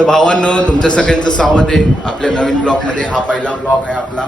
तर भावांनो, तुमच्या सगळ्यांचं स्वागत आहे आपल्या नवीन ब्लॉगमध्ये. हा पहिला ब्लॉग आहे आपला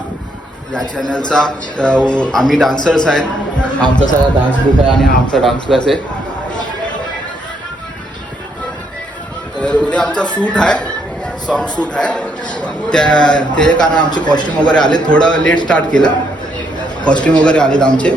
या चॅनलचा. तर आम्ही डान्सर्स आहेत. आमचा सगळा डान्स ग्रुप आहे आणि आमचा डान्स क्लास आहे. तर उद्या आमचा शूट आहे, सॉन्ग शूट आहे. त्याचे कारण आमचे कॉस्ट्यूम वगैरे आले. थोडं लेट स्टार्ट केलं. कॉस्ट्यूम वगैरे आलेत आमचे,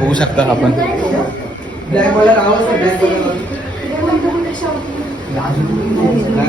बघू शकता आपण.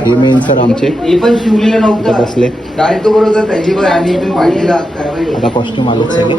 हे मेन सर आमचे पण शिवलेलं नव्हतं बसले. डायरेक्ट तो बरोबर त्याची पण आणि इथून पाठीला आता कॉस्ट्यूम आलेत सगळे.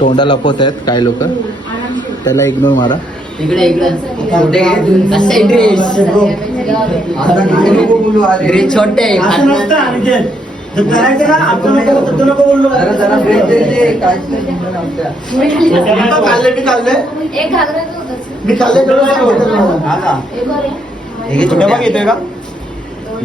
तोंडा लपवत आहेत काही लोक, त्याला इग्नोर मारा. इकडे ड्रेस छोटे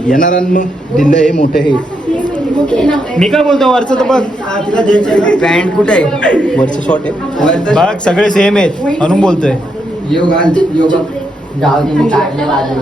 येणाऱ्यांना दिलं हे मोठे. हे मी काय बोलतो, वरचं तर बघ. पॅन्ट कुठे आहे? वरचं शॉर्ट आहे बघ, सगळे सेम आहेत म्हणून बोलतोय.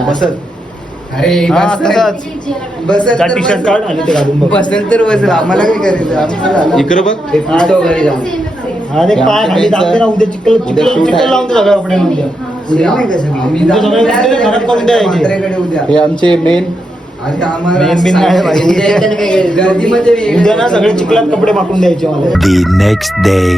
बसत. अरे बसत टी शर्ट काढ आणि ते घालून बघ. बसेल तर बसेल, आम्हाला काय करायचं? आम्हाला इकडं बघ. घरी जाऊ. आणि पाय खाली दाबते ना, उद्या चिखल उद्या shoot चिखल आहे. लावून सगळं आपण उद्या. उद्या नाही का सगळी? उद्या सगळे उद्या घरात करून द्यायचे. म्हाताऱ्याकडे उद्या. हे आमचे मेन. अरे आम्हाला मेन बिन नाही भाई. उद्या येताना काय करायचं? गर्दीमध्ये उद्या ना सगळे चिखलात कपडे मागून द्यायचे मला. The next day.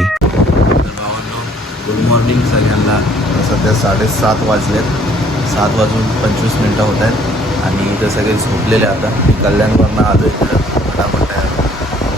Good morning सगळ्यांना. सध्या 7:30 वाजलेत. 7:25 होत आहेत आणि इथं सगळे झोपलेले. आता मी कल्याणवरनं आलो इकडं. मला म्हणतात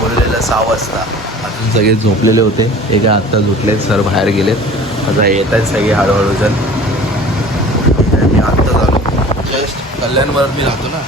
बोललेलं 6 वाजता. अजून सगळे झोपलेले होते. हे काय आत्ता झोपलेत, सर बाहेर गेलेत. आता येत आहेत सगळे हळूहळू जण. मी आत्ता झालो जस्ट. कल्याणवर मी राहतो ना,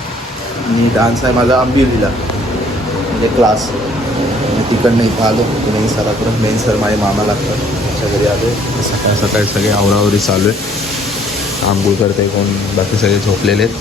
आणि डान्स आहे माझा आंबिवलीला, म्हणजे क्लास. मी तिकडनं इथं आलो मेन सराकडं. मेन सर माझे मामा लागतात, त्याच्या घरी आलो. सकाळ सकाळी सगळे आवरावरी चालू आहे. आंघोळ करते कोण, बाकी सगळे झोपलेले आहेत.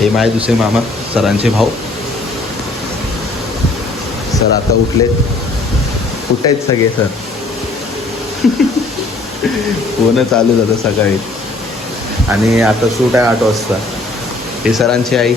हे माझे दुसरे मामा, सरांचे भाऊ. सर आता उठले. कुठे आहेत सगळे सर? फोन चालू झालं सकाळी. आणि आता शूट आहे 8 वाजता. हे सरांची आई.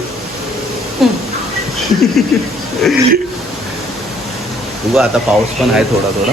उगा आता पाऊस पण आहे, थोडा थोडा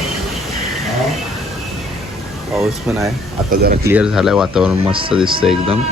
पाऊस पण आहे. आता जरा क्लिअर झालं आहे वातावरण, मस्त दिसतं एकदम.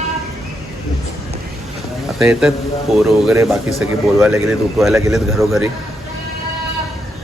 आता येतात पोरं वगैरे, बाकी सगळे बोलवायला गेलेत, उठवायला गेलेत घरोघरी.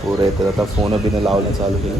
पोरं येतात. आता फोन बिनं लावणं चालू केलं.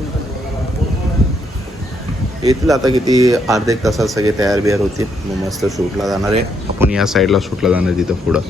येतील आता किती, अर्धा 1 तासात सगळे तयार बियार होतील. मग मस्त शूटला जाणार आहे आपण. या साईडला शूटला जाणार आहे, तिथं पुढं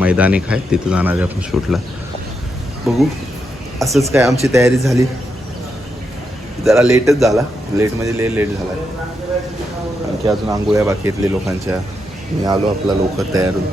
मैदान एक आहे, तिथं जाणार आहे आपण शूटला. बघू. असंच काय आमची तयारी झाली. जरा लेटच झाला. लेट म्हणजे लेट झाला. आणखी अजून आंघोळ्या बाकी येतले लोकांच्या. मी आलो आपला लवकर तयार होऊन.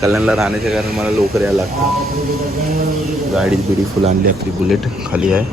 कल्याणला राहण्याच्या कारण मला लवकर यायला लागतं. गाडी बिडी फुल आणली आपली. बुलेट खाली आहे.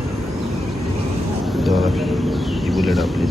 ही बुलेट आपली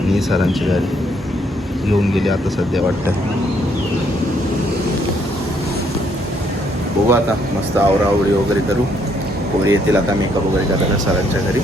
आणि सरांची गाडी येऊन गेली आता सध्या वाटतं. बघू आता मस्त आवरावरी वगैरे करू. पोरी येतील आता मेकअप वगैरे करायला सरांच्या घरी.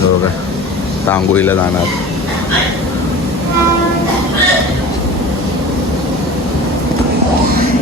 बघा आता आंघोळीला जाणार.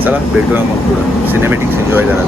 चला भेटूया मग पुढं. सिनेमॅटिक्स एन्जॉय करा.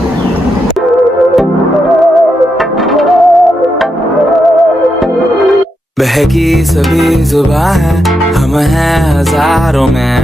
बहकी सभी जुबां है, हम हैं हजारों में.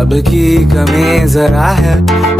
अब की कमी जरा है,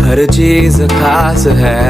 हर चीज खास है.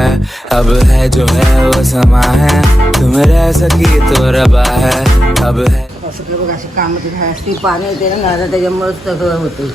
अब है जो है वो समा है, तुम रह सकी तो रबा है. अब है असं बघ, अशी कामं तिथे असती. पाणी येते ना घरात, त्याच्यामुळे सगळं होते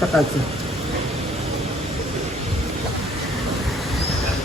सकाळचं.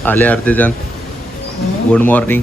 आले अर्धे जण. Good morning.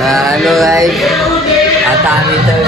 Hello guys. आता आम्ही तर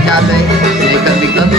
चालू आहे मेकअप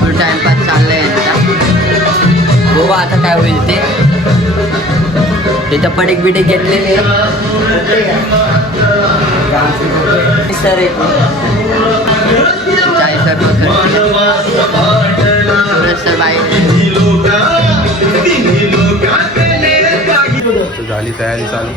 फुल टाइमपास चाललंय यांचा. बघू आता काय होईल ते. त्याच्या पडेक बिडेक घेतलेले सर एक 40 सर तयारी चालू.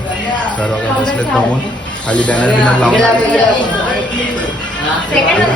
सर्व काही बसलेत थांबून. खाली बॅनर बिनर लावून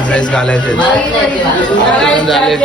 ड्रेस घालायचे झाले.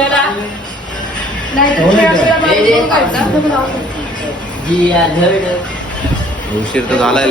उशीर तर झालाय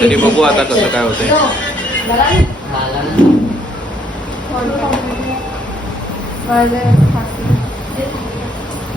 तरी बघू आता कसं काय होतंय.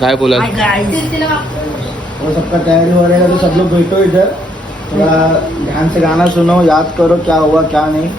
काय बोला और सबका तैयारी हो रहेगा तो सब लोग बैठो इधर, थोड़ा ध्यान से गाना सुनो, याद करो क्या हुआ क्या नहीं,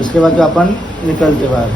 उसके बाद जो अपन निकलते बाहर.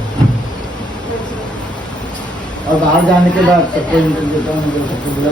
और बाहर जाने के बाद सबको इंटरव्यू देता हूँ, सबको बुला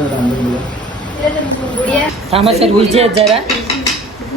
थांबा सर विजय जरा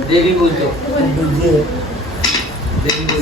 देवी बोलतो.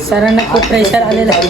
सरांना खूप प्रेशर आलेलं आहे.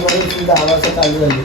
आवाज चालू झाली.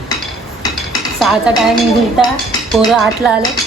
6चा टायमिंग होता, पोरं 8ला आले.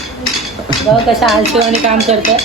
बघा कशा आलसेवानी काम करतात.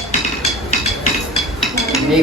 मी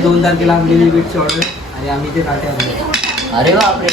2 तारखेला आपली बीटची ऑर्डर आणि आम्ही ते काटे आणले. अरे बापरे.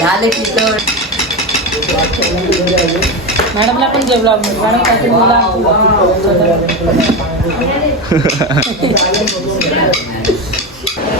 झाले की तर मॅडमला पण जेवला मॅडम काहीतरी बोला.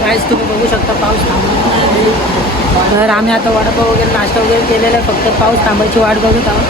काहीच तुम्ही बघू शकता पाऊस थांबला. तर आम्ही आता वडापाव वगैरे नाश्ता वगैरे केलेला आहे, फक्त पाऊस थांबायची वाट बघत आहोत.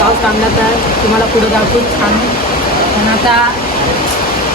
पाऊस थांबला तर तुम्हाला पुढे दाखवून छान. पण आता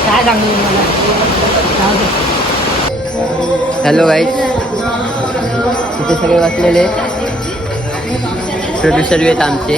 काय सांगू तुम्हाला. हॅलो गाईज, इथे सगळे बसलेले प्रोड्युसर आहेत आमचे.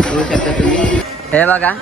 बघू शकता तुम्ही. हे बघा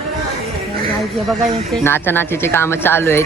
हे बघा इथे नाचानाचीचे कामं चालू आहेत.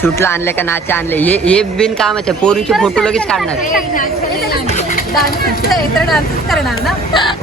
शूटला आणले का नाचे आणले, हे बिन कामाचे पोरीचे फोटो लगेच काढणार.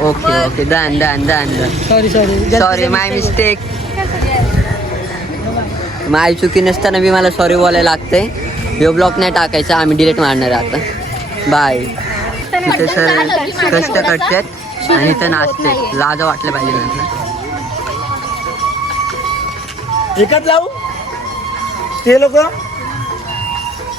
Okay okay done done done done. Sorry my mistake. माझी चुकी नसताना बी मला सॉरी बोलायला लागतंय. हे ब्लॉग नाही टाकायचा, आम्ही डिलीट मारणार आता. बाय. तिथे सर कष्ट करतात आणि इथं नाचते. लाज वाटलं पाहिजे म्हटलं. एकच लावू ते लोक.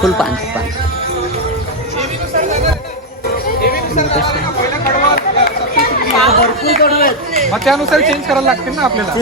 फुल पान पान. त्यानुसार चेंज करायला लागतील ना आपल्याला.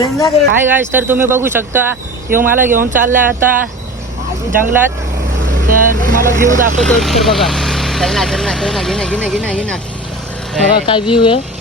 हाय गाईस, तर तुम्ही बघू शकता यो मला घेऊन चाललाय आता जंगलात. तर तुम्हाला व्ह्यू दाखवतो. तर बघा चल ना चल ना चल ना, घे ना घे ना घे ना घे ना. बघा काय व्ह्यू आहे.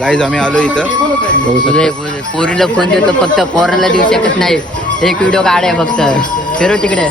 गाईज आम्ही आलो इथं. पोरीला फोन देतो, फक्त पोराला देऊ शकत नाही. एक व्हिडिओ काढाय फक्त. फिरो तिकडे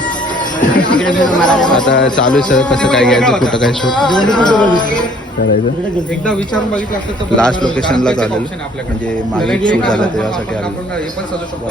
तिकडे फिरू मला. आता चालू आहे सर कसं काय घ्यायचं, कुठं काय शूट करायचं. एकदा विचारून बघितलं असतं तर लास्ट लोकेशनला झालेलं, आपल्याकडे म्हणजे मागे शूट झालं त्यासाठी आलो. आपण हे पण सजू शकतो.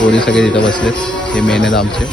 पोरी सगळे तिथं बसलेत. हे मेन आहेत आमचे.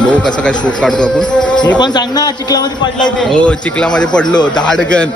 भाऊ कसं काय शूट काढतो आपण. हे पण सांग ना, चिखलामध्ये पडलाय ते. हो चिखलामध्ये पडलो धाडगन.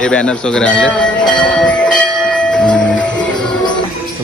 हे बॅनर्स वगैरे आणले.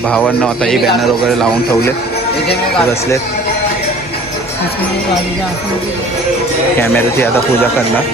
भावांना आता हे बॅनर वगैरे लावून ठेवले. बसलेत. कॅमेऱ्याची आता पूजा करणार.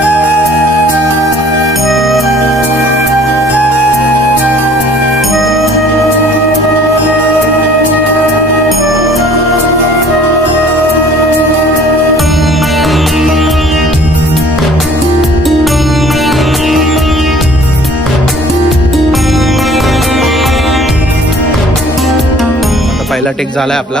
पहिला टेक झालाय आपला.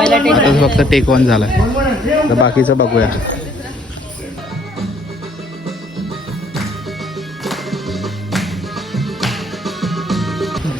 पहिला आता फक्त टेक 1 झालाय. तर बाकीचं बघूया.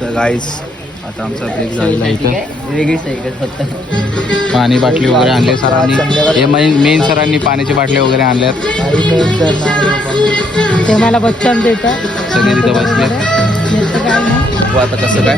तर गाईस आता आमचा ब्रेक झालेला आहे इथं. वेगळीच आहे इकडे फक्त. पाणी बाटली वगैरे आणले सरांनी. हे मेन सरांनी पाण्याची बाटली वगैरे आणल्यात. ते मला बच्चन देतं. सगळे तिथं बसले. काय नाही. बघू आता कसं काय.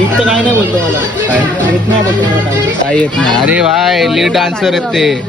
इथं काय नाही बोलतो मला. काय येत नाही बोलतो मला काय. काय येत नाही. अरे भाई लीड डान्सर आहेत ते.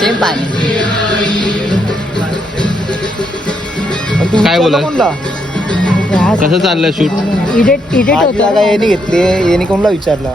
सेम पाणी. काय बोला कसं चाललं शूट. इडिट होतं. यांनी घेतली यांनी कोणला विचारला.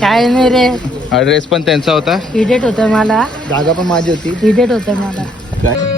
काय नाही रे. ड्रेस पण त्यांचा होता. इडिट होतं मला. जागा पण माझी होती. इडिट होतं मला. काय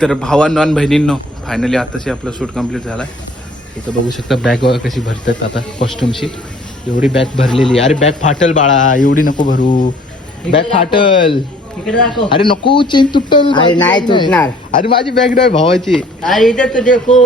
तर भावांनो आणि बहिणींनो फायनली आताशी आपलं शूट कम्प्लीट झाला आहे. इथं बघू शकता बॅग वगैरे कशी भरतात आता कॉस्ट्युमची. एवढी बॅग भरलेली. अरे बॅग फाटल बाळा एवढी नको भरू. बॅग फाटल. इकडे दाखव. अरे नको चेन तुटल. अरे नाही तुटणार. अरे माझी बॅग नाही भावाची. अरे इधर तो देखो.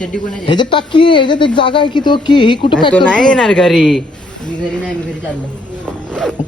चड्डी कोणाची? ह्याच्यात टाकी ह्याच्यात एक जागा आहे की तो की ही कुठं तो नाही येणार घरी. मी घरी नाही. मी घरी चाललो.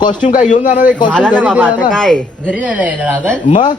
कॉस्ट्युम काय घेऊन जाणार आहे. झाला ना बाबा आता कॉस्ट्युम काय घरी नाही यायला लागल. मग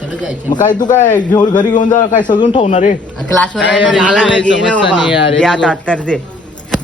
चलो जायचं. मग काय तू काय घेऊन घरी घेऊन जा काय सजून ठेवणार आहे. क्लासवर काय यायला रे, झाला ना, घे ना समजता बाबा. नाही यार. दे आता अत्तर दे.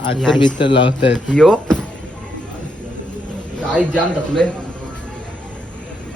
आता बिस्तर लावतायत. यो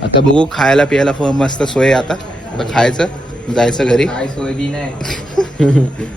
आता बघू खायला प्यायला मस्त सोय आहे. आता खायचं जायचं घरी. काय सोय बी नाही.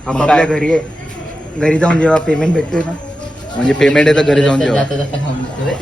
आपल्या घरी आहे. घरी जाऊन जेव्हा पेमेंट भेटतोय ना म्हणजे पेमेंट आहे तर घरी जाऊन जेवा. जाता जाता खाऊन घेतोय.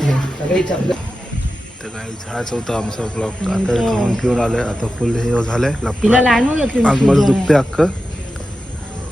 तर काही झाडाच होता आमचा ब्लॉग. आता खाऊन पिऊन आलोय. आता फुल हे झालंय. तिला लहान घेतली. आज मला दुखते अख्खं.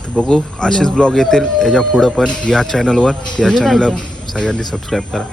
तर बघू असेच ब्लॉग येतील याच्या पुढं पण या चॅनलवर. या चॅनलला सगळ्यांनी सबस्क्राईब करा.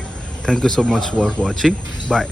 Thank you so much for watching. Bye.